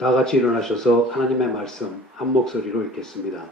다 같이 일어나셔서 하나님의 말씀 한 목소리로 읽겠습니다.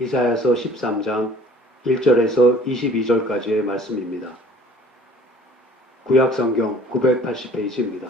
이사야서 13장 1절에서 22절까지의 말씀입니다. 구약성경 980페이지입니다.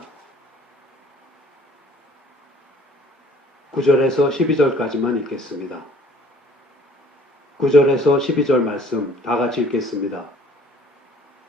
9절에서 12절까지만 읽겠습니다. 9절에서 12절 말씀 다 같이 읽겠습니다.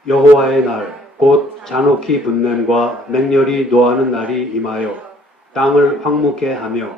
여호와의 날 곧 잔혹히 분냄과 맹렬히 노하는 날이 임하여 땅을 황무케 하며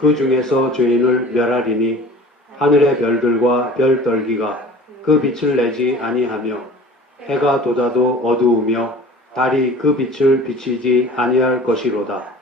그 중에서 죄인을 멸하리니 하늘의 별들과 별떨기가 그 빛을 내지 아니하며 해가 돋아도 어두우며 달이 그 빛을 비치지 아니할 것이로다.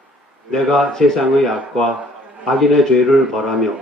내가 세상의 악과 악인의 죄를 벌하며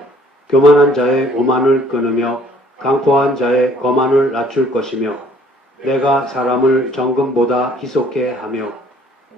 교만한 자의 오만을 끊으며 강포한 자의 거만을 낮출 것이며 내가 사람을 정금보다 희속케 하며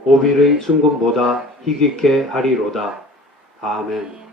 오빌의 순금보다 희귀케 하리로다. 아멘.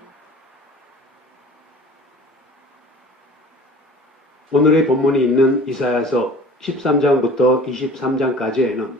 오늘의 본문이 있는 이사야서 13장부터 23장까지에는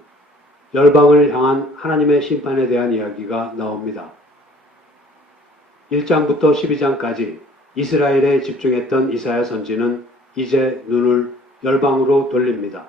열방을 향한 하나님의 심판에 대한 이야기가 나옵니다. 1장부터 12장까지 이스라엘에 집중했던 이사야 선지는 이제 눈을 열방으로 돌립니다.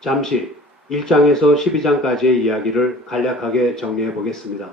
잠시 1장에서 12장까지의 이야기를 간략하게 정리해 보겠습니다.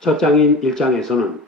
첫 장인 1장에서는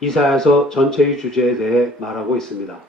이사야서 전체의 주제에 대해 말하고 있습니다.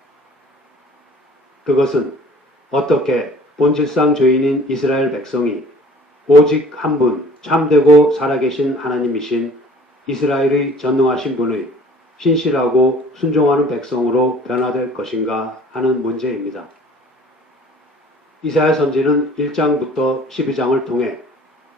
그것은 어떻게 본질상 죄인인 이스라엘 백성이 오직 한 분 참되고 살아계신 하나님이신 이스라엘의 전능하신 분의 신실하고 순종하는 백성으로 변화될 것인가 하는 문제입니다. 이사야 선지는 1장부터 12장을 통해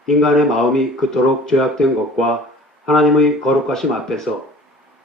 인간의 마음이 그토록 죄악된 것과 하나님의 거룩하심 앞에서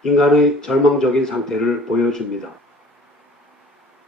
인간의 절망적인 상태를 보여줍니다.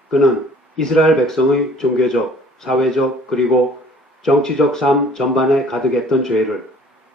그는 이스라엘 백성의 종교적, 사회적 그리고 정치적 삶 전반에 가득했던 죄를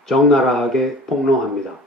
적나라하게 폭로합니다.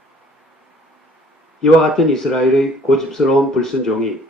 이와 같은 이스라엘의 고집스러운 불순종이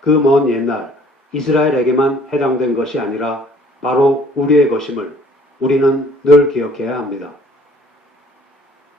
그 먼 옛날 이스라엘에게만 해당된 것이 아니라 바로 우리의 것임을 우리는 늘 기억해야 합니다.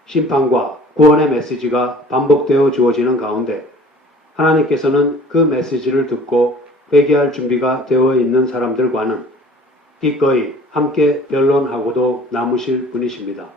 심판과 구원의 메시지가 반복되어 주어지는 가운데 하나님께서는 그 메시지를 듣고 회개할 준비가 되어 있는 사람들과는 기꺼이 함께 변론하고도 남으실 분이십니다.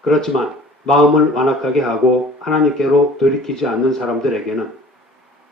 그렇지만 마음을 완악하게 하고 하나님께로 돌이키지 않는 사람들에게는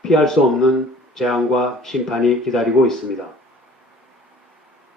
피할 수 없는 재앙과 심판이 기다리고 있습니다.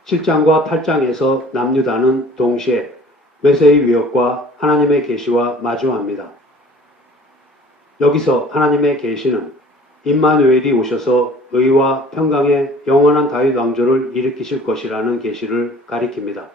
7장과 8장에서 남유다는 동시에 외세의 위협과 하나님의 계시와 마주합니다. 여기서 하나님의 계시는 임마누엘이 오셔서 의와 평강의 영원한 다윗 왕조를 일으키실 것이라는 계시를 가리킵니다.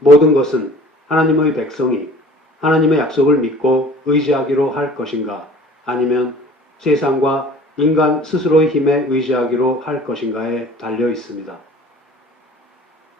모든 것은 하나님의 백성이 하나님의 약속을 믿고 의지하기로 할 것인가 아니면 세상과 인간 스스로의 힘에 의지하기로 할 것인가에 달려 있습니다.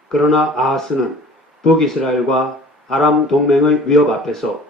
그러나 아하스는 북이스라엘과 아람 동맹의 위협 앞에서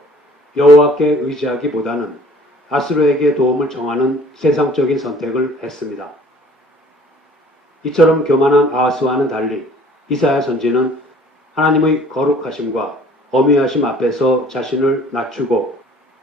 여호와께 의지하기보다는 아수르에게 도움을 청하는 세상적인 선택을 했습니다. 이처럼 교만한 아하스와는 달리 이사야 선지는 하나님의 거룩하심과 어미하심 앞에서 자신을 낮추고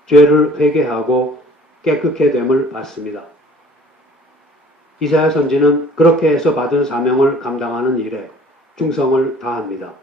죄를 회개하고 깨끗게 됨을 받습니다. 이사야 선지는 그렇게 해서 받은 사명을 감당하는 일에 충성을 다합니다.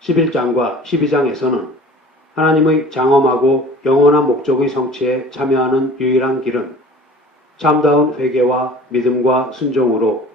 11장과 12장에서는 하나님의 장엄하고 영원한 목적의 성취에 참여하는 유일한 길은 참다운 회개와 믿음과 순종으로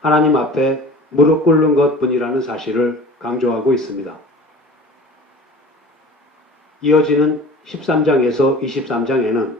하나님 앞에 무릎 꿇는 것뿐이라는 사실을 강조하고 있습니다. 이어지는 13장에서 23장에는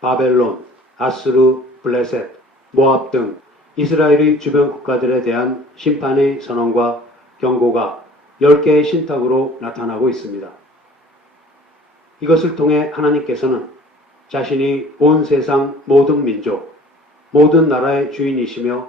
바벨론, 아수르, 블레셋, 모압 등 이스라엘의 주변 국가들에 대한 심판의 선언과 경고가 10개의 신탁으로 나타나고 있습니다. 이것을 통해 하나님께서는 자신이 온 세상 모든 민족, 모든 나라의 주인이시며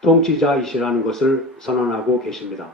통치자이시라는 것을 선언하고 계십니다.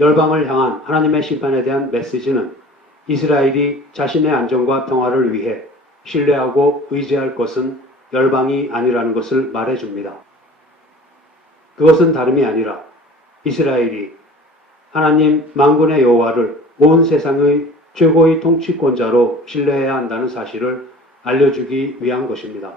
열방을 향한 하나님의 심판에 대한 메시지는 이스라엘이 자신의 안전과 평화를 위해 신뢰하고 의지할 것은 열방이 아니라는 것을 말해줍니다. 그것은 다름이 아니라 이스라엘이 하나님 만군의 여호와를 온 세상의 최고의 통치권자로 신뢰해야 한다는 사실을 알려주기 위한 것입니다.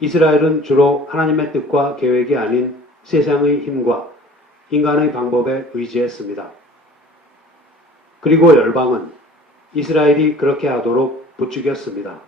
이스라엘은 주로 하나님의 뜻과 계획이 아닌 세상의 힘과 인간의 방법에 의지했습니다. 그리고 열방은 이스라엘이 그렇게 하도록 부추겼습니다.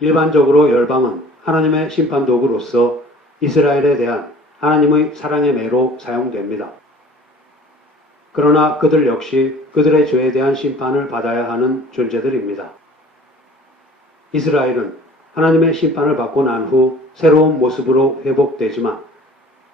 일반적으로 열방은 하나님의 심판 도구로서 이스라엘에 대한 하나님의 사랑의 매로 사용됩니다. 그러나 그들 역시 그들의 죄에 대한 심판을 받아야 하는 존재들입니다. 이스라엘은 하나님의 심판을 받고 난 후 새로운 모습으로 회복되지만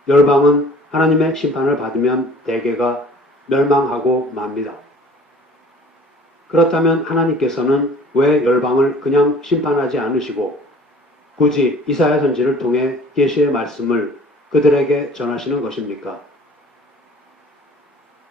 열방은 하나님의 심판을 받으면 대개가 멸망하고 맙니다. 그렇다면 하나님께서는 왜 열방을 그냥 심판하지 않으시고 굳이 이사야 선지를 통해 계시의 말씀을 그들에게 전하시는 것입니까?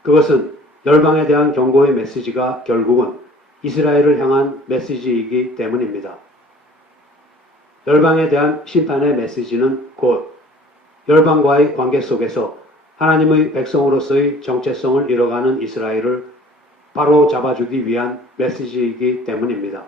그것은 열방에 대한 경고의 메시지가 결국은 이스라엘을 향한 메시지이기 때문입니다. 열방에 대한 심판의 메시지는 곧 열방과의 관계 속에서 하나님의 백성으로서의 정체성을 잃어가는 이스라엘을 바로 잡아주기 위한 메시지이기 때문입니다.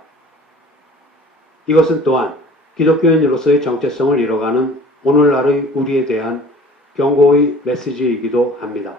이것은 또한 기독교인으로서의 정체성을 잃어가는 오늘날의 우리에 대한 경고의 메시지이기도 합니다.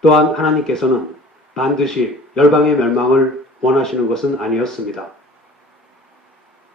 또한 하나님께서는 반드시 열방의 멸망을 원하시는 것은 아니었습니다.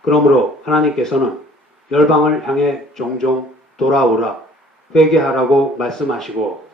그러므로 하나님께서는 열방을 향해 종종 돌아오라, 회개하라고 말씀하시고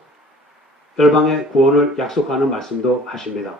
열방의 구원을 약속하는 말씀도 하십니다.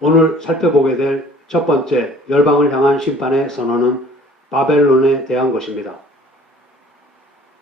오늘 살펴보게 될 첫 번째 열방을 향한 심판의 선언은 바벨론에 대한 것입니다.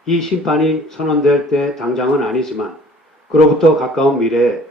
이 심판이 선언될 때 당장은 아니지만 그로부터 가까운 미래에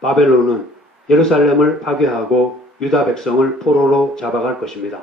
바벨론은 예루살렘을 파괴하고 유다 백성을 포로로 잡아갈 것입니다.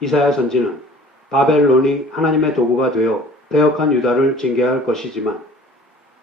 이사야 선지는 바벨론이 하나님의 도구가 되어 패역한 유다를 징계할 것이지만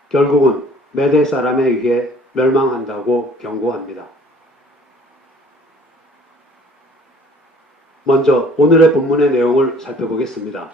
결국은 메대 사람에 의해 멸망한다고 경고합니다. 먼저 오늘의 본문의 내용을 살펴보겠습니다.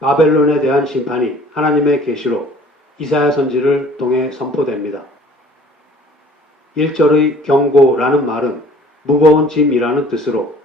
바벨론에 대한 심판이 하나님의 계시로 이사야 선지를 통해 선포됩니다. 1절의 경고라는 말은 무거운 짐이라는 뜻으로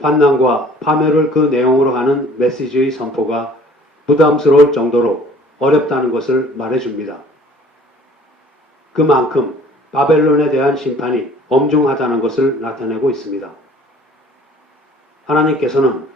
환난과 파멸을 그 내용으로 하는 메시지의 선포가 부담스러울 정도로 어렵다는 것을 말해줍니다. 그만큼 바벨론에 대한 심판이 엄중하다는 것을 나타내고 있습니다. 하나님께서는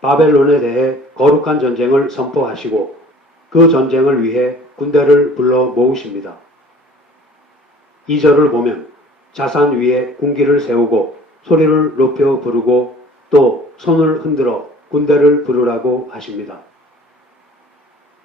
바벨론에 대해 거룩한 전쟁을 선포하시고 그 전쟁을 위해 군대를 불러 모으십니다. 2절을 보면 자산 위에 군기를 세우고 소리를 높여 부르고 또 손을 흔들어 군대를 부르라고 하십니다.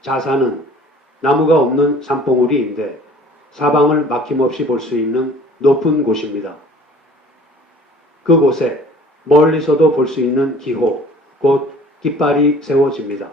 자산은 나무가 없는 산봉우리인데 사방을 막힘없이 볼 수 있는 높은 곳입니다. 그곳에 멀리서도 볼 수 있는 기호, 곧 깃발이 세워집니다.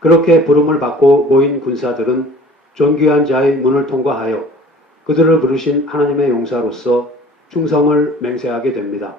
그렇게 부름을 받고 모인 군사들은 존귀한 자의 문을 통과하여 그들을 부르신 하나님의 용사로서 충성을 맹세하게 됩니다.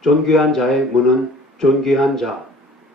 존귀한 자의 문은 존귀한 자,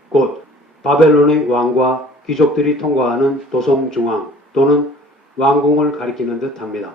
곧 바벨론의 왕과 귀족들이 통과하는 도성중앙 또는 왕궁을 가리키는 듯 합니다.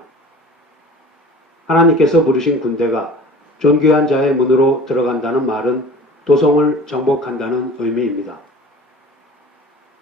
하나님께서 부르신 군대가 존귀한 자의 문으로 들어간다는 말은 도성을 정복한다는 의미입니다.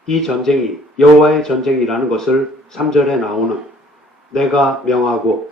이 전쟁이 여호와의 전쟁이라는 것을 3절에 나오는 내가 명하고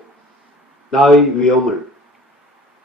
나의 위엄을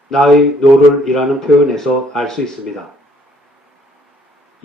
나의 노를 이라는 표현에서 알 수 있습니다.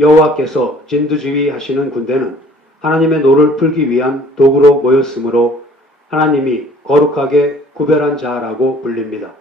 여호와께서 진두지휘하시는 군대는 하나님의 노를 풀기 위한 도구로 모였으므로 하나님이 거룩하게 구별한 자라고 불립니다.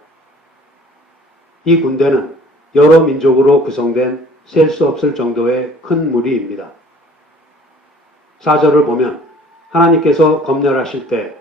이 군대는 여러 민족으로 구성된 셀 수 없을 정도의 큰 무리입니다. 4절을 보면 하나님께서 검열하실 때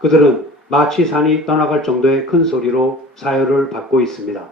그들은 마치 산이 떠나갈 정도의 큰 소리로 사열을 받고 있습니다.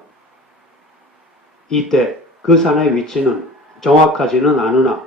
이때 그 산의 위치는 정확하지는 않으나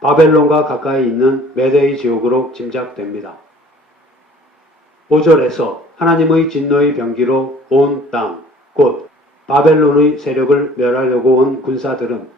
바벨론과 가까이 있는 메대의 지옥으로 짐작됩니다. 5절에서 하나님의 진노의 병기로 온 땅, 곧 바벨론의 세력을 멸하려고 온 군사들은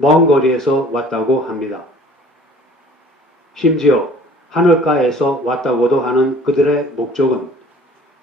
먼 거리에서 왔다고 합니다. 심지어 하늘가에서 왔다고도 하는 그들의 목적은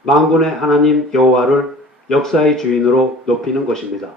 만군의 하나님 여호와를 역사의 주인으로 높이는 것입니다.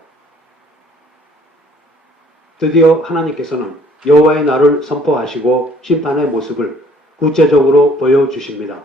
드디어 하나님께서는 여호와의 날을 선포하시고 심판의 모습을 구체적으로 보여주십니다.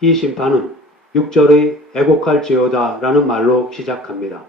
이 심판은 6절의 애곡할지어다 라는 말로 시작합니다.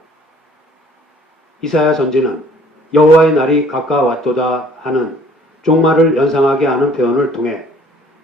이사야 선지는 여호와의 날이 가까웠도다 하는 종말을 연상하게 하는 표현을 통해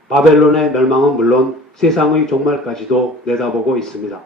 바벨론의 멸망은 물론 세상의 종말까지도 내다보고 있습니다.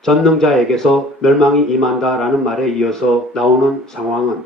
전능자에게서 멸망이 임한다라는 말에 이어서 나오는 상황은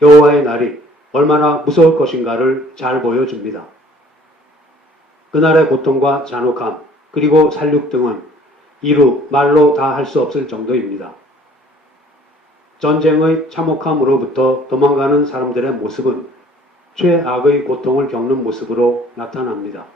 여호와의 날이 얼마나 무서울 것인가를 잘 보여줍니다. 그날의 고통과 잔혹함 그리고 살육 등은 이루 말로 다 할 수 없을 정도입니다. 전쟁의 참혹함으로부터 도망가는 사람들의 모습은 최악의 고통을 겪는 모습으로 나타납니다.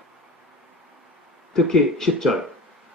특히 10절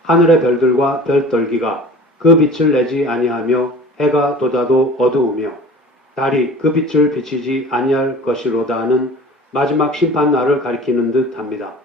하늘의 별들과 별떨기가 그 빛을 내지 아니하며 해가 돋아도 어두우며 달이 그 빛을 비치지 아니할 것이로다 하는 마지막 심판날을 가리키는 듯 합니다.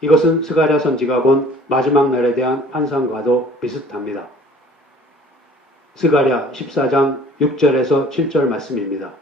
이것은 스가랴 선지가 본 마지막 날에 대한 환상과도 비슷합니다. 스가랴 14장 6절에서 7절 말씀입니다.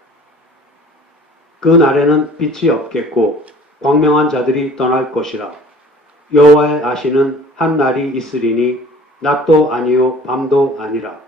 그 날에는 빛이 없겠고 광명한 자들이 떠날 것이라. 여호와의 아시는 한 날이 있으리니 낮도 아니요 밤도 아니라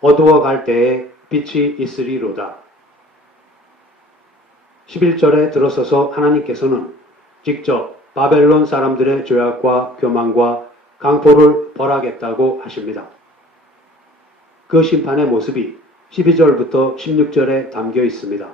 어두워 갈 때에 빛이 있으리로다. 11절에 들어서서 하나님께서는 직접 바벨론 사람들의 죄악과 교만과 강포를 벌하겠다고 하십니다. 그 심판의 모습이 12절부터 16절에 담겨 있습니다.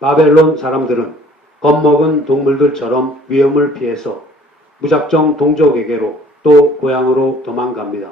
바벨론 사람들은 겁먹은 동물들처럼 위험을 피해서 무작정 동족에게로 또 고향으로 도망갑니다.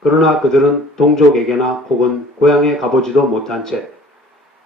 그러나 그들은 동족에게나 혹은 고향에 가보지도 못한 채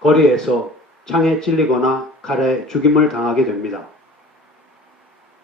거리에서 창에 찔리거나 칼에 죽임을 당하게 됩니다.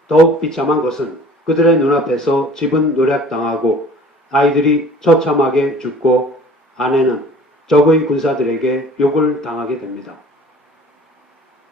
더욱 비참한 것은 그들의 눈앞에서 집은 노략당하고 아이들이 처참하게 죽고 아내는 적의 군사들에게 욕을 당하게 됩니다.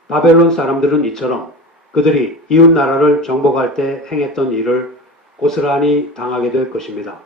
바벨론 사람들은 이처럼 그들이 이웃 나라를 정복할 때 행했던 일을 고스란히 당하게 될 것입니다.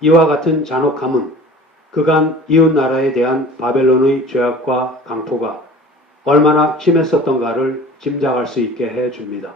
이와 같은 잔혹함은 그간 이웃 나라에 대한 바벨론의 죄악과 강포가 얼마나 심했었던가를 짐작할 수 있게 해줍니다.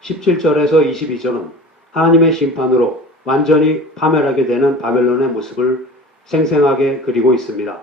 17절에서 22절은 하나님의 심판으로 완전히 파멸하게 되는 바벨론의 모습을 생생하게 그리고 있습니다.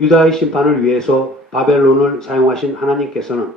유다의 심판을 위해서 바벨론을 사용하신 하나님께서는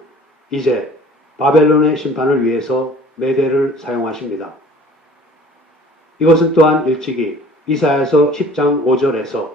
이제 바벨론의 심판을 위해서 메대를 사용하십니다. 이것은 또한 일찍이 이사야서 10장 5절에서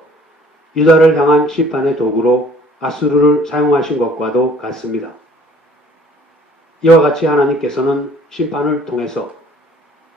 유다를 향한 심판의 도구로 아수르를 사용하신 것과도 같습니다. 이와 같이 하나님께서는 심판을 통해서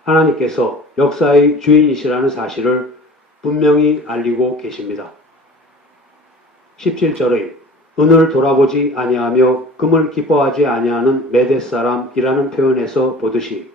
하나님께서 역사의 주인이시라는 사실을 분명히 알리고 계십니다. 17절의 은을 돌아보지 아니하며 금을 기뻐하지 아니하는 메대 사람이라는 표현에서 보듯이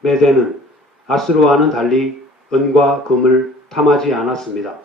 메대는 아수르와는 달리 은과 금을 탐하지 않았습니다.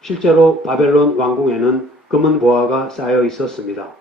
실제로 바벨론 왕궁에는 금은 보화가 쌓여 있었습니다.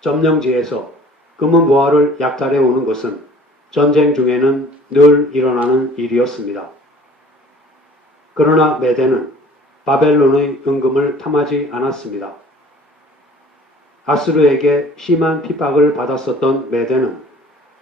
점령지에서 금은 보화를 약탈해 오는 것은 전쟁 중에는 늘 일어나는 일이었습니다. 그러나 메대는 바벨론의 은금을 탐하지 않았습니다. 아수르에게 심한 핍박을 받았었던 메대는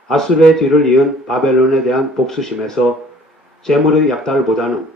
아수르의 뒤를 이은 바벨론에 대한 복수심에서 재물의 약탈보다는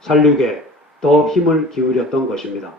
살육에 더 힘을 기울였던 것입니다.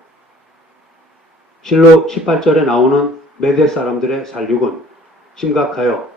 실로 18절에 나오는 메대 사람들의 살육은 심각하여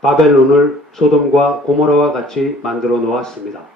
바벨론을 소돔과 고모라와 같이 만들어 놓았습니다.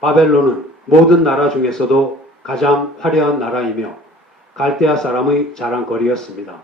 바벨론은 모든 나라 중에서도 가장 화려한 나라이며 갈대아 사람의 자랑거리였습니다.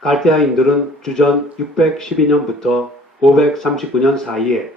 갈대아인들은 주전 612년부터 539년 사이에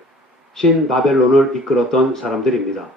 신바벨론을 이끌었던 사람들입니다.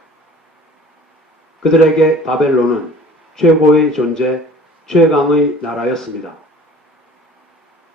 그들에게 바벨론은 최고의 존재, 최강의 나라였습니다.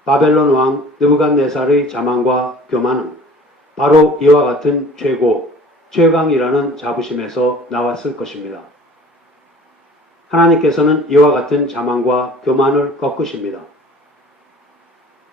바벨론 왕 느부갓네살의 자만과 교만은 바로 이와 같은 최고, 최강이라는 자부심에서 나왔을 것입니다. 하나님께서는 이와 같은 자만과 교만을 꺾으십니다.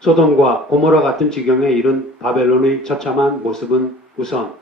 소돔과 고모라 같은 지경에 이른 바벨론의 처참한 모습은 우선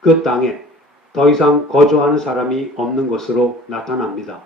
그 땅에 더 이상 거주하는 사람이 없는 것으로 나타납니다.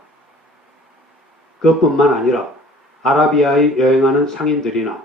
그뿐만 아니라 아라비아에 여행하는 상인들이나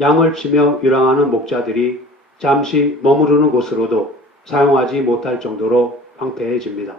양을 치며 유랑하는 목자들이 잠시 머무르는 곳으로도 사용하지 못할 정도로 황폐해집니다.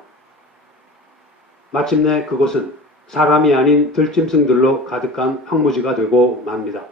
마침내 그곳은 사람이 아닌 들짐승들로 가득한 황무지가 되고 맙니다.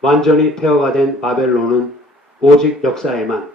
완전히 폐허가 된 바벨론은 오직 역사에만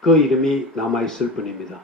그 이름이 남아있을 뿐입니다.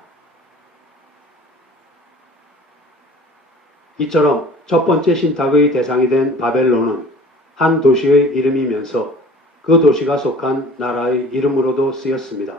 이처럼 첫 번째 신탁의 대상이 된 바벨론은 한 도시의 이름이면서 그 도시가 속한 나라의 이름으로도 쓰였습니다.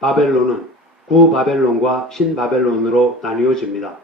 바벨론은 구바벨론과 신바벨론으로 나뉘어집니다.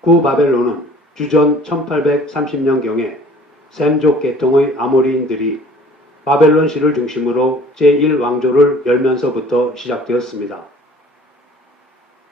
구바벨론은 주전 1830년경에 셈족 계통의 아모리인들이 바벨론시를 중심으로 제1왕조를 열면서부터 시작되었습니다.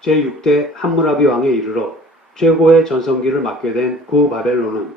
제6대 함무라비 왕에 이르러 최고의 전성기를 맞게 된 구바벨론은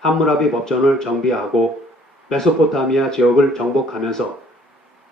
함무라비 법전을 정비하고 메소포타미아 지역을 정복하면서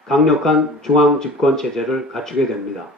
강력한 중앙 집권 체제를 갖추게 됩니다.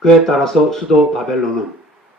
그에 따라서 수도 바벨론은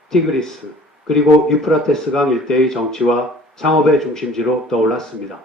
티그리스 그리고 유프라테스강 일대의 정치와 상업의 중심지로 떠올랐습니다.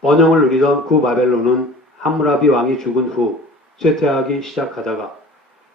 번영을 누리던 구바벨론은 함무라비 왕이 죽은 후 쇠퇴하기 시작하다가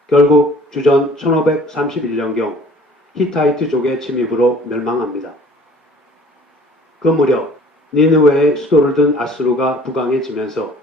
결국 주전 1531년경 히타이트족의 침입으로 멸망합니다. 그 무렵 니느웨의 수도를 둔 아수르가 부강해지면서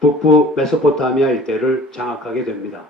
북부 메소포타미아 일대를 장악하게 됩니다.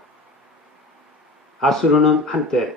아수르는 한때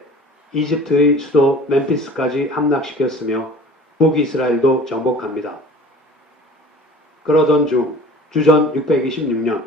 이집트의 수도 멤피스까지 함락시켰으며 북이스라엘도 정복합니다. 그러던 중 주전 626년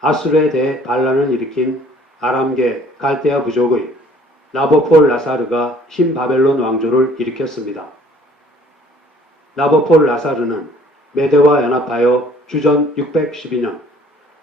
아수르에 대해 반란을 일으킨 아람계 갈대아 부족의 나보폴 라사르가 신바벨론 왕조를 일으켰습니다. 나보폴 라사르는 메대와 연합하여 주전 612년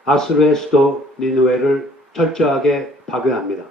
아수르의 수도 니느웨를 철저하게 파괴합니다.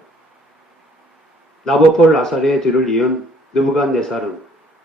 나보폴 라사르의 뒤를 이은 느부갓네살은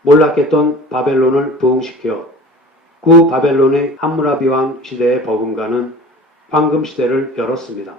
몰락했던 바벨론을 부흥시켜 구바벨론의 함무라비 왕 시대의 버금가는 황금 시대를 열었습니다.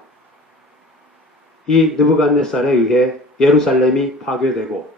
이 느부갓네살에 의해 예루살렘이 파괴되고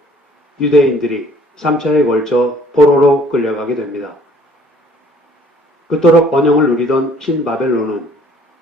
유대인들이 3차에 걸쳐 포로로 끌려가게 됩니다. 그토록 번영을 누리던 신바벨론은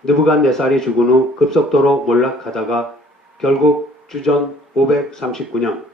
느부갓네살이 죽은 후 급속도로 몰락하다가 결국 주전 539년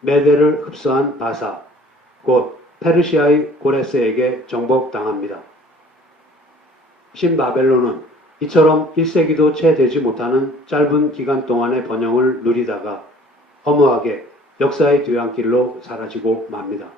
메대를 흡수한 바사, 곧 페르시아의 고레스에게 정복당합니다. 신바벨론은 이처럼 1세기도 채 되지 못하는 짧은 기간 동안의 번영을 누리다가 허무하게 역사의 뒤안길로 사라지고 맙니다.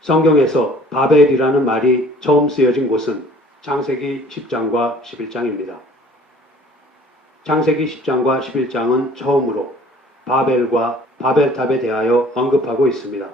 성경에서 바벨이라는 말이 처음 쓰여진 곳은 창세기 10장과 11장입니다. 창세기 10장과 11장은 처음으로 바벨과 바벨탑에 대하여 언급하고 있습니다.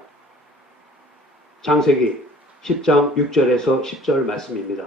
창세기 10장 6절에서 10절 말씀입니다.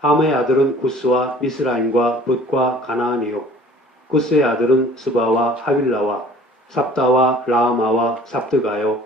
함의 아들은 구스와 미스라임과 붓과 가나안이요 구스의 아들은 스바와 하윌라와 삽다와 라하마와 삽드가요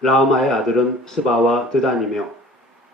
라하마의 아들은 스바와 드단이며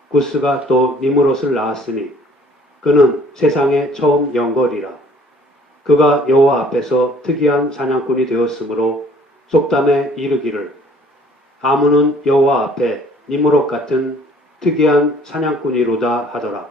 구스가 또 니므롯을 낳았으니 그는 세상의 처음 영걸이라. 그가 여호와 앞에서 특이한 사냥꾼이 되었으므로 속담에 이르기를 아문은 여호와 앞에 니므롯 같은 특이한 사냥꾼이로다 하더라.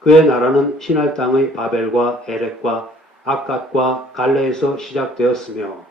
그의 나라는 신할 땅의 바벨과 에렉과 아갓과 갈레에서 시작되었으며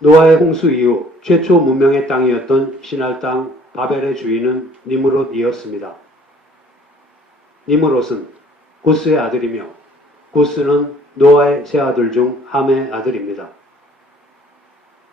노아의 홍수 이후 최초 문명의 땅이었던 신할 땅 바벨의 주인은 니므롯이었습니다. 니므롯은 구스의 아들이며 구스는 노아의 세 아들 중 함의 아들입니다.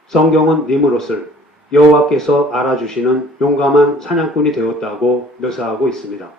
성경은 니므롯을 여호와께서 알아주시는 용감한 사냥꾼이 되었다고 묘사하고 있습니다.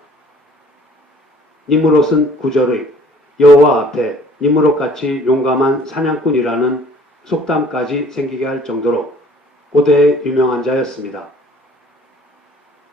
니므롯은 구절의 여호와 앞에 니므롯같이 용감한 사냥꾼이라는 속담까지 생기게 할 정도로 고대의 유명한 자였습니다.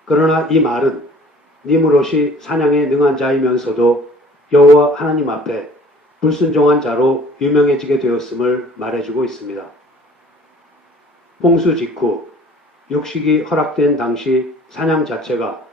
그러나 이 말은 니므롯이 사냥에 능한 자이면서도 여호와 하나님 앞에 불순종한 자로 유명해지게 되었음을 말해주고 있습니다. 홍수 직후 육식이 허락된 당시 사냥 자체가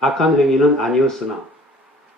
악한 행위는 아니었으나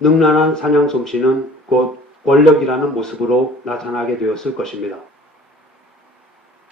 능란한 사냥 솜씨는 곧 권력이라는 모습으로 나타나게 되었을 것입니다.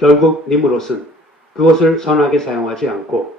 결국 니므롯은 그것을 선하게 사용하지 않고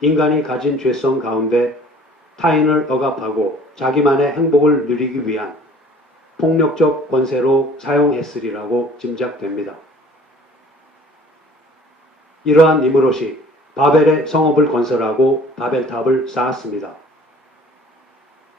인간이 가진 죄성 가운데 타인을 억압하고 자기만의 행복을 누리기 위한 폭력적 권세로 사용했으리라고 짐작됩니다. 이러한 니므롯이 바벨의 성읍을 건설하고 바벨탑을 쌓았습니다.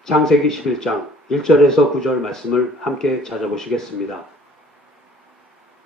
창세기 11장 1절에서 9절 말씀을 함께 찾아보시겠습니다.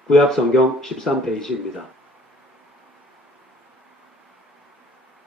구약성경 13페이지입니다.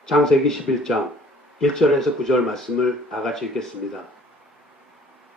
창세기 11장 1절에서 9절 말씀을 다같이 읽겠습니다.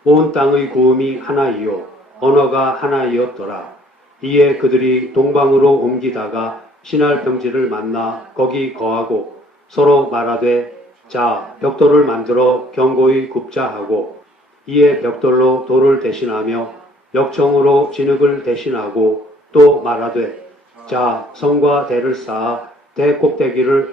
온 땅의 구음이 하나이요 언어가 하나이었더라. 이에 그들이 동방으로 옮기다가 신할 평지를 만나 거기 거하고 서로 말하되 자 벽돌을 만들어 견고히 굽자 하고 이에 벽돌로 돌을 대신하며 역청으로 진흙을 대신하고 또 말하되 자 성과 대를 쌓아 대 꼭대기를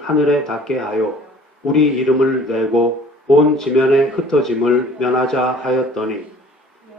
하늘에 닿게 하여 우리 이름을 내고 온 지면에 흩어짐을 면하자 하였더니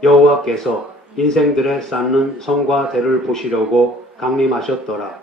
여호와께서 인생들에 쌓는 성과 대를 보시려고 강림하셨더라.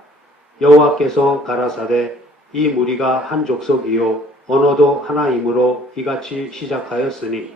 여호와께서 가라사대 이 무리가 한 족속이요 언어도 하나이므로 이같이 시작하였으니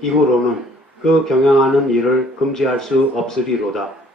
이후로는 그 경영하는 일을 금지할 수 없으리로다.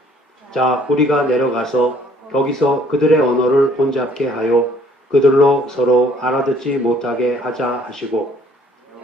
자 우리가 내려가서 거기서 그들의 언어를 혼잡게 하여 그들로 서로 알아듣지 못하게 하자 하시고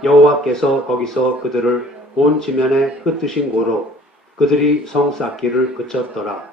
여호와께서 거기서 그들을 온 지면에 흩으신 고로 그들이 성 쌓기를 그쳤더라.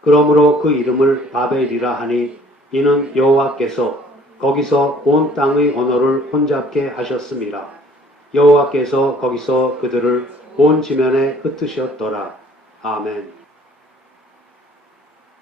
그러므로 그 이름을 바벨이라 하니 이는 여호와께서 거기서 온 땅의 언어를 혼잡게 하셨음이라. 여호와께서 거기서 그들을 온 지면에 흩으셨더라. 아멘.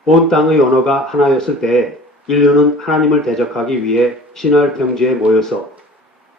온 땅의 언어가 하나였을 때에 인류는 하나님을 대적하기 위해 신할 평지에 모여서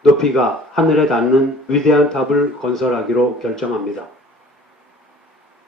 높이가 하늘에 닿는 위대한 탑을 건설하기로 결정합니다.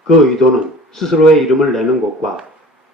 그 의도는 스스로의 이름을 내는 곳과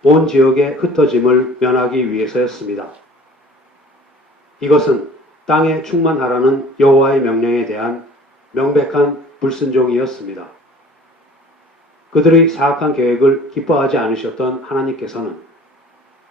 온 지역의 흩어짐을 면하기 위해서였습니다. 이것은 땅에 충만하라는 여호와의 명령에 대한 명백한 불순종이었습니다. 그들의 사악한 계획을 기뻐하지 않으셨던 하나님께서는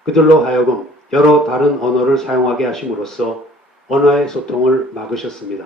그들로 하여금 여러 다른 언어를 사용하게 하심으로써 언어의 소통을 막으셨습니다.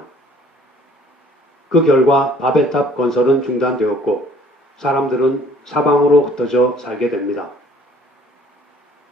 그 결과 바벨탑 건설은 중단되었고 사람들은 사방으로 흩어져 살게 됩니다.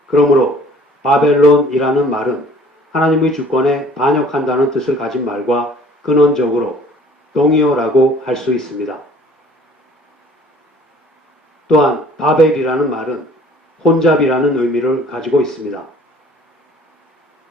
그러므로 바벨론이라는 말은 하나님의 주권에 반역한다는 뜻을 가진 말과 근원적으로 동의어라고 할 수 있습니다. 또한 바벨이라는 말은 혼잡이라는 의미를 가지고 있습니다.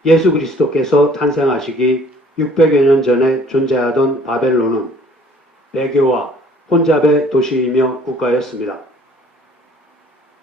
예수 그리스도께서 탄생하시기 600여 년 전에 존재하던 바벨론은 배교와 혼잡의 도시이며 국가였습니다.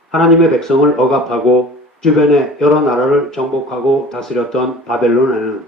하나님의 백성을 억압하고 주변의 여러 나라를 정복하고 다스렸던 바벨론에는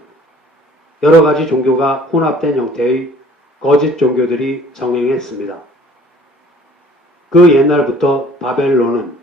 여러 가지 종교가 혼합된 형태의 거짓 종교들이 성행했습니다. 그 옛날부터 바벨론은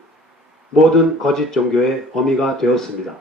모든 거짓 종교의 어미가 되었습니다.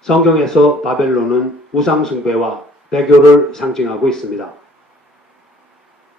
성경에서 바벨론은 우상숭배와 배교를 상징하고 있습니다.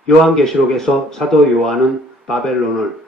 요한계시록에서 사도 요한은 바벨론을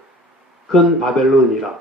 큰 바벨론이라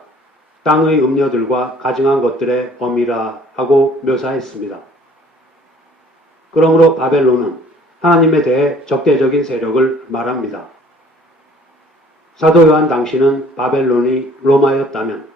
땅의 음녀들과 가증한 것들의 어미라 하고 묘사했습니다. 그러므로 바벨론은 하나님에 대해 적대적인 세력을 말합니다. 사도 요한 당시는 바벨론이 로마였다면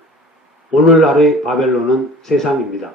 오늘날의 바벨론은 세상입니다.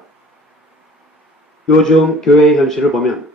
요즘 교회의 현실을 보면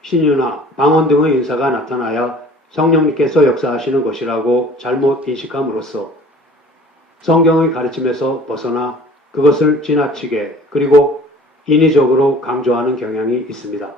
신유나 방언 등의 인사가 나타나야 성령님께서 역사하시는 것이라고 잘못 인식함으로써 성경의 가르침에서 벗어나 그것을 지나치게 그리고 인위적으로 강조하는 경향이 있습니다.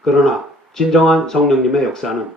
그러나 진정한 성령님의 역사는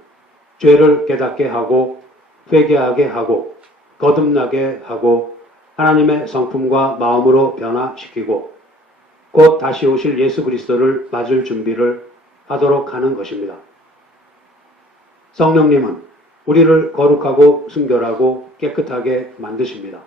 죄를 깨닫게 하고 회개하게 하고 거듭나게 하고 하나님의 성품과 마음으로 변화시키고 곧 다시 오실 예수 그리스도를 맞을 준비를 하도록 하는 것입니다. 성령님은 우리를 거룩하고 순결하고 깨끗하게 만드십니다.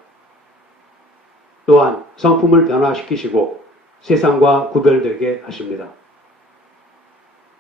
또한 성품을 변화시키시고 세상과 구별되게 하십니다.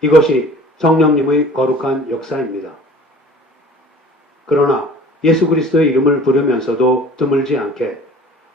이것이 성령님의 거룩한 역사입니다. 그러나 예수 그리스도의 이름을 부르면서도 드물지 않게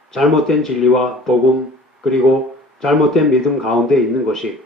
잘못된 진리와 복음 그리고 잘못된 믿음 가운데 있는 것이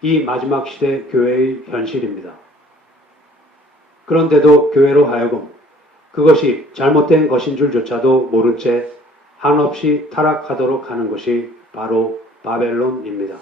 이 마지막 시대 교회의 현실입니다. 그런데도 교회로 하여금 그것이 잘못된 것인 줄조차도 모른 채 한없이 타락하도록 하는 것이 바로 바벨론입니다.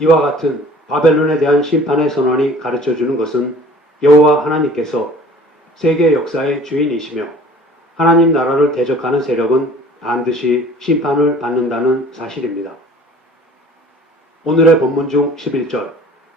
이와 같은 바벨론에 대한 심판의 선언이 가르쳐주는 것은 여호와 하나님께서 세계 역사의 주인이시며 하나님 나라를 대적하는 세력은 반드시 심판을 받는다는 사실입니다. 오늘의 본문 중 11절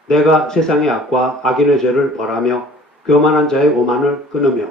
내가 세상의 악과 악인의 죄를 벌하며 교만한 자의 오만을 끊으며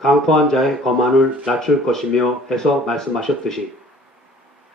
강포한 자의 거만을 낮출 것이며 해서 말씀하셨듯이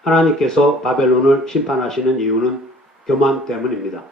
하나님께서 바벨론을 심판하시는 이유는 교만 때문입니다.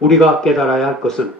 우리가 깨달아야 할 것은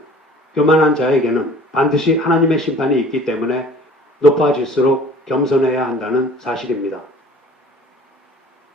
교만한 자에게는 반드시 하나님의 심판이 있기 때문에 높아질수록 겸손해야 한다는 사실입니다.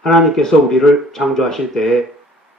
하나님께서 우리를 창조하실 때에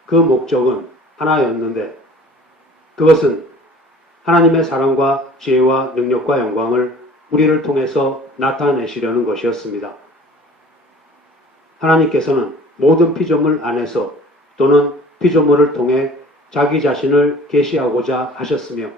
그 목적은 하나였는데 그것은 하나님의 사랑과 지혜와 능력과 영광을 우리를 통해서 나타내시려는 것이었습니다. 하나님께서는 모든 피조물 안에서 또는 피조물을 통해 자기 자신을 계시하고자 하셨으며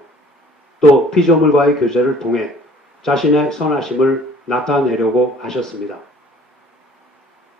또 피조물과의 교제를 통해 자신의 선하심을 나타내려고 하셨습니다.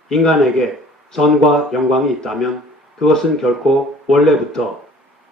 인간에게 선과 영광이 있다면 그것은 결코 원래부터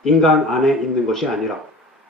인간 안에 있는 것이 아니라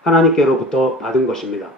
하나님께로부터 받은 것입니다.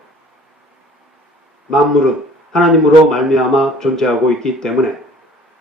만물은 하나님으로 말미암아 존재하고 있기 때문에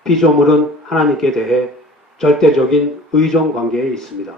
피조물은 하나님께 대해 절대적인 의존 관계에 있습니다.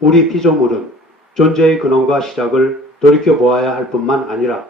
우리 피조물은 존재의 근원과 시작을 돌이켜보아야 할 뿐만 아니라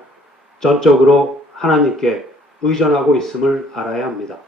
전적으로 하나님께 의존하고 있음을 알아야 합니다.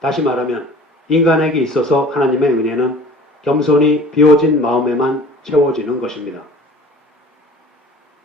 다시 말하면 인간에게 있어서 하나님의 은혜는 겸손히 비워진 마음에만 채워지는 것입니다.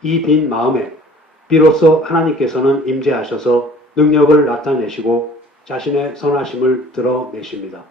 이 빈 마음에 비로소 하나님께서는 임재하셔서 능력을 나타내시고 자신의 선하심을 드러내십니다.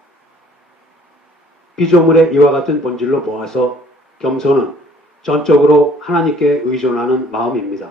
피조물의 이와 같은 본질로 보아서 겸손은 전적으로 하나님께 의존하는 마음입니다.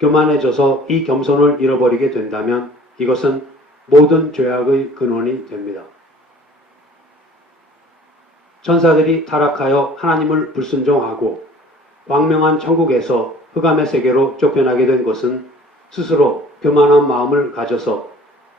교만해져서 이 겸손을 잃어버리게 된다면 이것은 모든 죄악의 근원이 됩니다. 천사들이 타락하여 하나님을 불순종하고 광명한 천국에서 흑암의 세계로 쫓겨나게 된 것은 스스로 교만한 마음을 가져서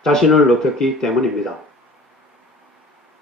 자신을 높였기 때문입니다.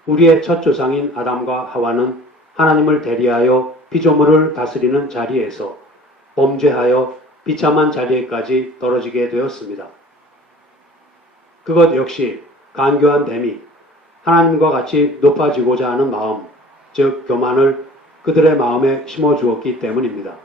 우리의 첫 조상인 아담과 하와는 하나님을 대리하여 피조물을 다스리는 자리에서 범죄하여 비참한 자리에까지 떨어지게 되었습니다. 그것 역시 간교한 뱀이 하나님과 같이 높아지고자 하는 마음, 즉 교만을 그들의 마음에 심어주었기 때문입니다.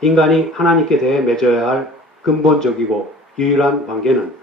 인간이 하나님께 대해 맺어야 할 근본적이고 유일한 관계는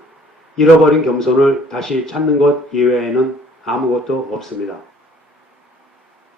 잃어버린 겸손을 다시 찾는 것 이외에는 아무것도 없습니다.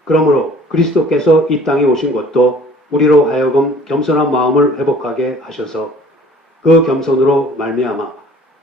그러므로 그리스도께서 이 땅에 오신 것도 우리로 하여금 겸손한 마음을 회복하게 하셔서 그 겸손으로 말미암아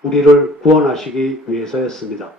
우리를 구원하시기 위해서였습니다.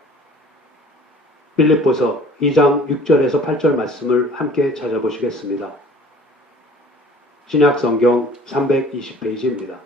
빌립보서 2장 6절에서 8절 말씀을 함께 찾아보시겠습니다. 신약성경 320페이지입니다.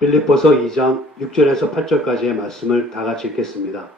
빌립보서 2장 6절에서 8절까지의 말씀을 다 같이 읽겠습니다.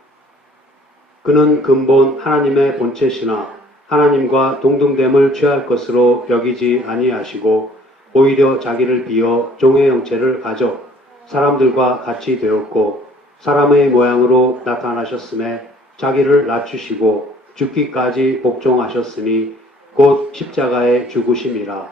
그는 근본 하나님의 본체시나 하나님과 동등됨을 취할 것으로 여기지 아니하시고 오히려 자기를 비어 종의 형체를 가져 사람들과 같이 되었고 사람의 모양으로 나타나셨음에 자기를 낮추시고 죽기까지 복종하셨으니 곧 십자가에 죽으심이라.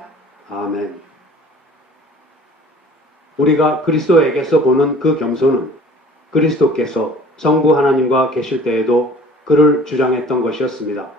아멘. 우리가 그리스도에게서 보는 그 겸손은 그리스도께서 성부 하나님과 계실 때에도 그를 주장했던 것이었습니다.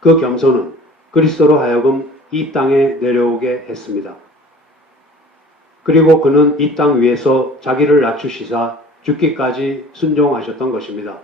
그 겸손은 그리스도로 하여금 이 땅에 내려오게 했습니다. 그리고 그는 이 땅 위에서 자기를 낮추시사 죽기까지 순종하셨던 것입니다.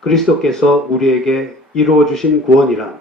그리스도께서 우리에게 이루어 주신 구원이란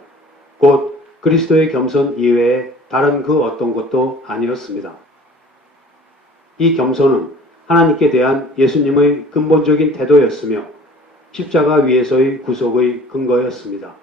곧 그리스도의 겸손 이외에 다른 그 어떤 것도 아니었습니다. 이 겸손은 하나님께 대한 예수님의 근본적인 태도였으며 십자가 위에서의 구속의 근거였습니다.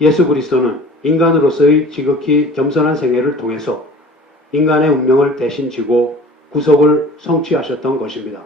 예수 그리스도는 인간으로서의 지극히 겸손한 생애를 통해서 인간의 운명을 대신 지고 구속을 성취하셨던 것입니다.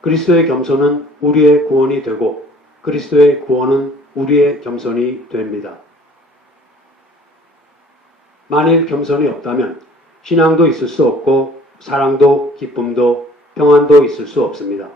그리스도의 겸손은 우리의 구원이 되고 그리스도의 구원은 우리의 겸손이 됩니다. 만일 겸손이 없다면 신앙도 있을 수 없고 사랑도 기쁨도 평안도 있을 수 없습니다.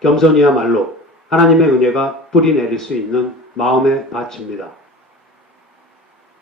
겸손이야말로 하나님의 은혜가 뿌리 내릴 수 있는 마음의 밭입니다.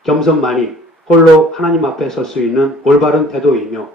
겸손만이 홀로 하나님 앞에 설 수 있는 올바른 태도이며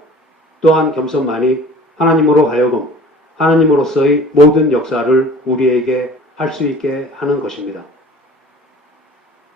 또한 겸손만이 하나님으로 하여금 하나님으로서의 모든 역사를 우리에게 할 수 있게 하는 것입니다.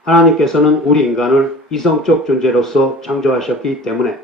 하나님께서는 우리 인간을 이성적 존재로서 창조하셨기 때문에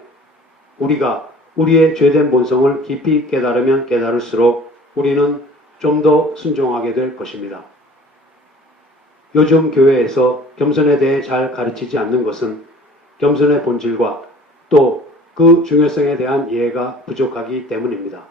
우리가 우리의 죄된 본성을 깊이 깨달으면 깨달을수록 우리는 좀 더 순종하게 될 것입니다. 요즘 교회에서 겸손에 대해 잘 가르치지 않는 것은 겸손의 본질과 또 그 중요성에 대한 이해가 부족하기 때문입니다.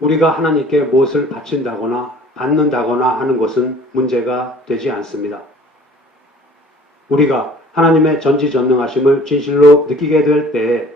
우리가 하나님께 무엇을 바친다거나 받는다거나 하는 것은 문제가 되지 않습니다. 우리가 하나님의 전지전능하심을 진실로 느끼게 될 때에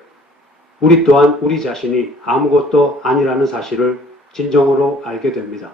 우리 또한 우리 자신이 아무것도 아니라는 사실을 진정으로 알게 됩니다.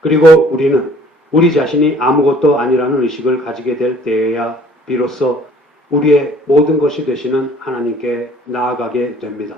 그리고 우리는 우리 자신이 아무것도 아니라는 의식을 가지게 될 때에야 비로소 우리의 모든 것이 되시는 하나님께 나아가게 됩니다.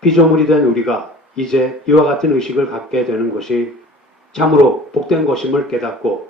피조물이 된 우리가 이제 이와 같은 의식을 갖게 되는 것이 참으로 복된 것임을 깨닫고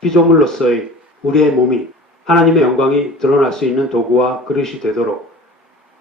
피조물로서의 우리의 몸이 하나님의 영광이 드러날 수 있는 도구와 그릇이 되도록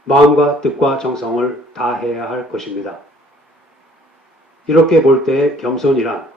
마음과 뜻과 정성을 다해야 할 것입니다. 이렇게 볼 때의 겸손이란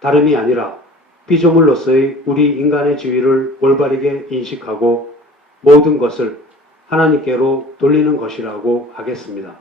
다름이 아니라 피조물로서의 우리 인간의 지위를 올바르게 인식하고 모든 것을 하나님께로 돌리는 것이라고 하겠습니다.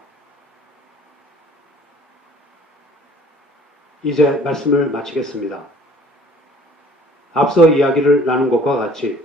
이제 말씀을 마치겠습니다. 앞서 이야기를 나눈 것과 같이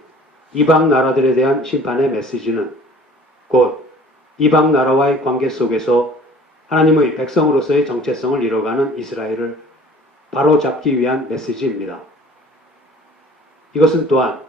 이방 나라들에 대한 심판의 메시지는 곧 이방 나라와의 관계 속에서 하나님의 백성으로서의 정체성을 이뤄가는 이스라엘을 바로잡기 위한 메시지입니다. 이것은 또한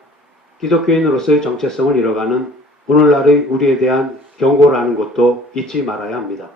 기독교인으로서의 정체성을 이뤄가는 오늘날의 우리에 대한 경고라는 것도 잊지 말아야 합니다.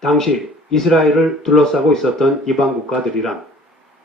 당시 이스라엘을 둘러싸고 있었던 이방 국가들이란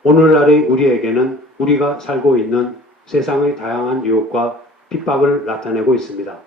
오늘날의 우리에게는 우리가 살고 있는 세상의 다양한 유혹과 핍박을 나타내고 있습니다.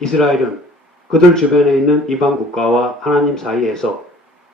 이스라엘은 그들 주변에 있는 이방 국가와 하나님 사이에서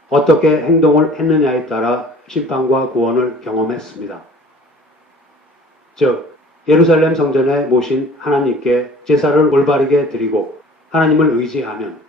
어떻게 행동을 했느냐에 따라 심판과 구원을 경험했습니다. 즉 예루살렘 성전에 모신 하나님께 제사를 올바르게 드리고 하나님을 의지하면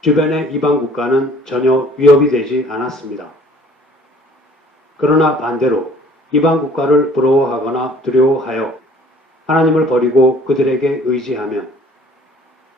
주변의 이방 국가는 전혀 위협이 되지 않았습니다. 그러나 반대로 이방 국가를 부러워하거나 두려워하여 하나님을 버리고 그들에게 의지하면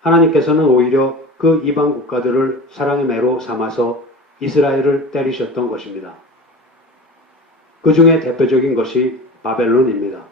하나님께서는 오히려 그 이방 국가들을 사랑의 매로 삼아서 이스라엘을 때리셨던 것입니다. 그 중에 대표적인 것이 바벨론입니다.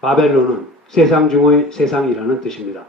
바벨론은 세상 중의 세상이라는 뜻입니다.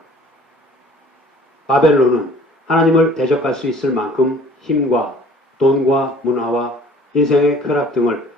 바벨론은 하나님을 대적할 수 있을 만큼 힘과 돈과 문화와 인생의 쾌락 등을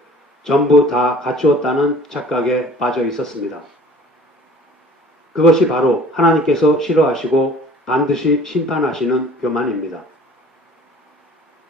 전부 다 갖추었다는 착각에 빠져 있었습니다. 그것이 바로 하나님께서 싫어하시고 반드시 심판하시는 교만입니다.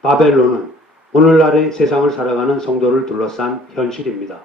바벨론은 오늘날의 세상을 살아가는 성도를 둘러싼 현실입니다.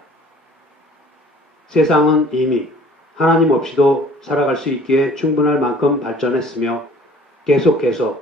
세상은 이미 하나님 없이도 살아갈 수 있기에 충분할 만큼 발전했으며 계속해서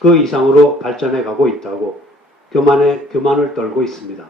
그 이상으로 발전해 가고 있다고 교만에 교만을 떨고 있습니다.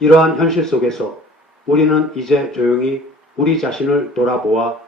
이러한 현실 속에서 우리는 이제 조용히 우리 자신을 돌아보아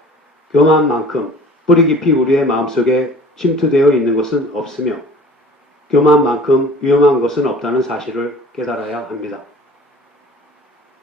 교만만큼 뿌리 깊이 우리의 마음속에 침투되어 있는 것은 없으며 교만만큼 위험한 것은 없다는 사실을 깨달아야 합니다.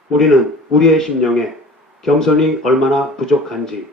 우리는 우리의 심령에 겸손이 얼마나 부족한지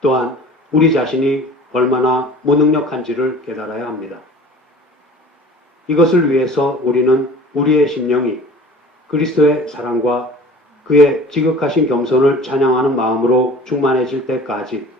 또한 우리 자신이 얼마나 무능력한지를 깨달아야 합니다. 이것을 위해서 우리는 우리의 심령이 그리스도의 사랑과 그의 지극하신 겸손을 찬양하는 마음으로 충만해질 때까지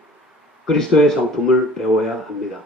그리스도의 성품을 배워야 합니다.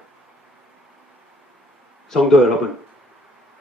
성도 여러분,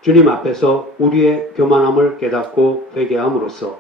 주님 앞에서 우리의 교만함을 깨닫고 회개함으로써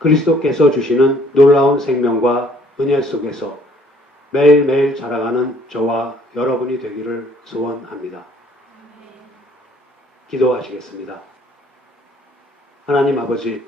그리스도께서 주시는 놀라운 생명과 은혜 속에서 매일매일 자라가는 저와 여러분이 되기를 소원합니다. 기도하시겠습니다. 하나님 아버지,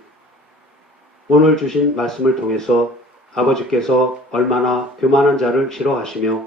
오늘 주신 말씀을 통해서 아버지께서 얼마나 교만한 자를 싫어하시며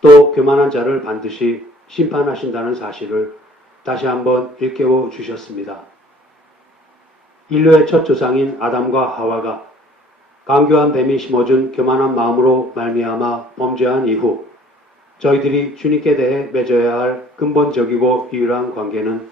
또 교만한 자를 반드시 심판하신다는 사실을 다시 한번 일깨워 주셨습니다. 인류의 첫 조상인 아담과 하와가 강교한 뱀이 심어준 교만한 마음으로 말미암아 범죄한 이후 저희들이 주님께 대해 맺어야 할 근본적이고 유일한 관계는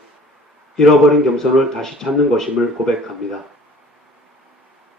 잃어버린 겸손을 다시 찾는 것임을 고백합니다.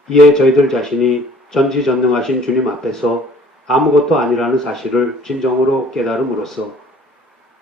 이에 저희들 자신이 전지전능하신 주님 앞에서 아무것도 아니라는 사실을 진정으로 깨달음으로써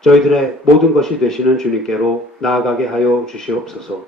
저희들의 모든 것이 되시는 주님께로 나아가게 하여 주시옵소서.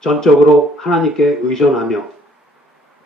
전적으로 하나님께 의존하며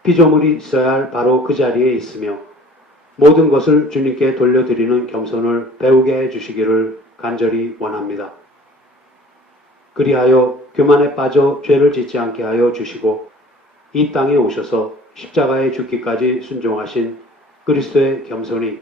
피조물이 있어야 할 바로 그 자리에 있으며 모든 것을 주님께 돌려드리는 겸손을 배우게 해주시기를 간절히 원합니다. 그리하여 교만에 빠져 죄를 짓지 않게 하여 주시고 이 땅에 오셔서 십자가에 죽기까지 순종하신 그리스도의 겸손이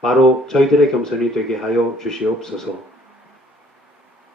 바로 저희들의 겸손이 되게 하여 주시옵소서.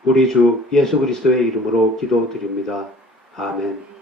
우리 주 예수 그리스도의 이름으로 기도드립니다. 아멘.